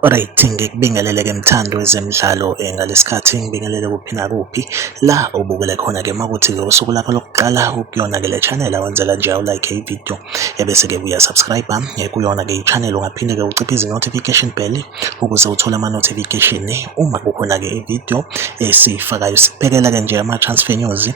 Alright, ngikubingelele-ke mthando wezemidlalo ngalesikhathi ngibingelele kuphi nakuphi la ubukele khona-ke makuthi-ke usuku lakho lokuqala ukuyona-ke le channel awenzela nje awulike ividiyo ebese-ke uyasubscribe kuyona-ke i-channel ungaphinde-ke uciphe izi-notification bell ukuze uthole ama-notification uma kukhona-ke ividiyo esiyifakayo. Sikubhekela-ke nje ama-transfer news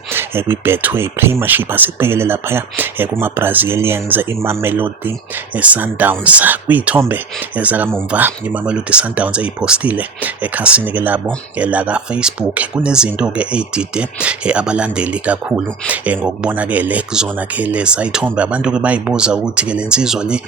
kwi-Betway Premiership, asikubhekele laphaya kuma-Brazilians iMamelodi Sundowns kwiy'thombe zakamumva iMamelodi Sundowns ey'phostile ekhasini-ke labo la Facebook. Kunezinto-ke ey'dide abalandeli kakhulu ngokubonakele kuzona-ke lezi y'thombe. Abantu-ke bayibuza ukuthi-ke le nsizwa le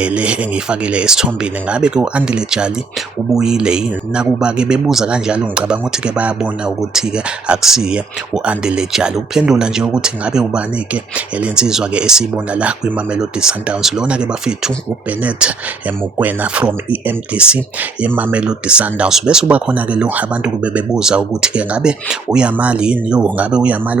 engiyifakile esithombeni ngabe-ke u-Andile Jali ubuyile yini? Nakuba-ke bebuza kanjalo ngicabanga ukuthi-ke bayabona ukuthi-ke akusiye u-Andile Jali. Uphendula nje ukuthi ngabe ubani-ke le nsizwa-ke esiyibona la kwiMamelodi Sundowns, lona-ke bafethu uBennett Mokoena from i-MDC iMamelodi Sundowns. Bese kuba khona-ke lo abantu kube bebuza ukuthi-ke ngabe uyamali yini lo, ngabe uyamali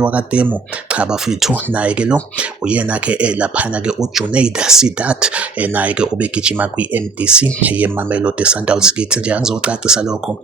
wakatemu? Cha bafethu, naye-ke lo uyena-ke laphana-ke uJunaid Sidat naye-ke ubegijima kwi-MDC yeMamelodi Sundowns. Ngithi nje angizocacisa lokho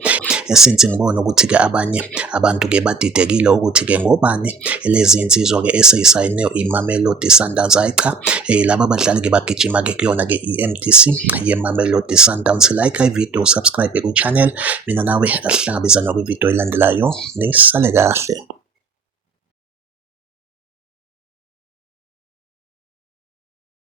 since ngibona ukuthi-ke abanye abantu-ke badidekile ukuthi-ke ngobani lezi nsizwa-ke eseyisayine iMamelodi Sundowns. Hayi cha, laba badlali-ke bagijima-ke kuyona-ke i-MDC yeMamelodi Sundowns. Like ividiyo, subscribe ku-channel, mina nawe asihlangabezane kwividiyo elandelayo, nisale kahle.